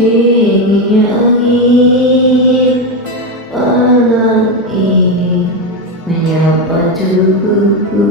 dinginnya angin malam ini menyapa tubuhku.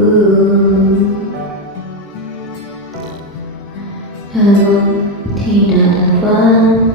Namun tidak dapat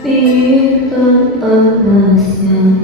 biarkan panasnya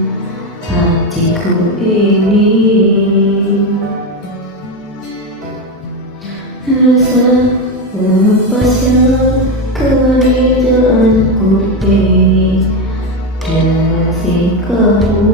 hatiku ini. Rasa lepasnya kewanitaanku ini dengan sikapmu.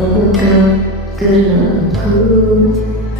Apakah karena aku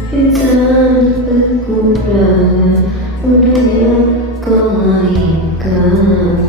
insan kekurangan udahnya kau mainkan?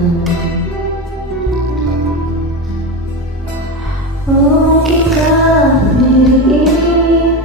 Mungkinkah diri ini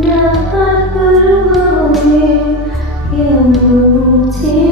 dapat berubah yang putih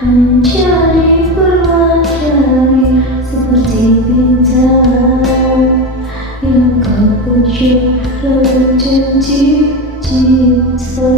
menjadi perwakili seperti bintang yang kau puja dalam janji cinta.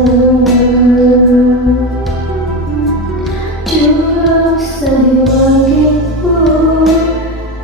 Juga saya bagiku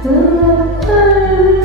mengapa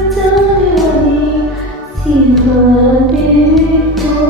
terjadi siapa diriku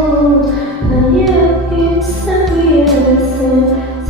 hanya insan biasa.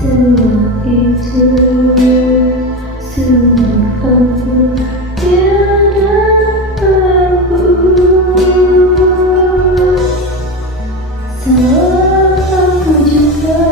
Semua itu semua aku tiada aku. Salah aku juga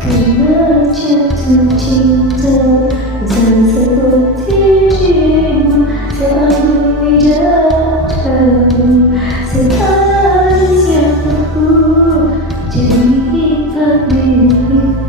kena jatuh cinta dan seperti dirimu selalu datang. Seharusnya aku jadi ingat diri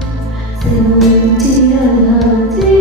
sebelum tiada hati.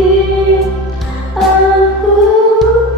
Aku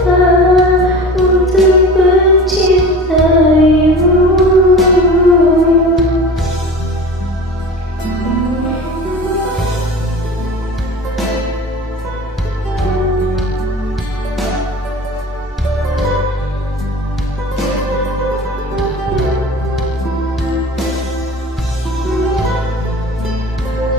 tak untuk mencintaimu.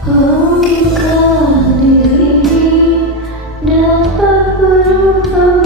Mungkinkah diri ini dapat berubah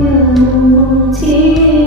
yang memutih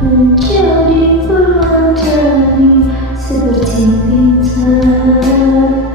menjadi perwakili seperti bintang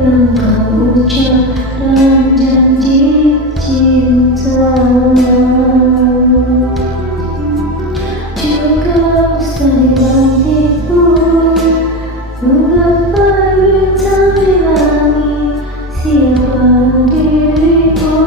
yang kau ucap dalam janji cinta. Juga saya bagiku mengapa bintang di langit siapa diriku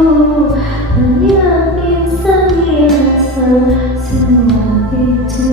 hanya insan biasa. Semua itu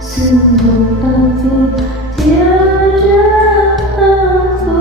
sungguh aku tiada aku.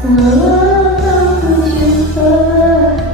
Salah aku juga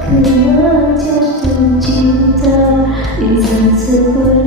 kena jatuh cinta insan seperti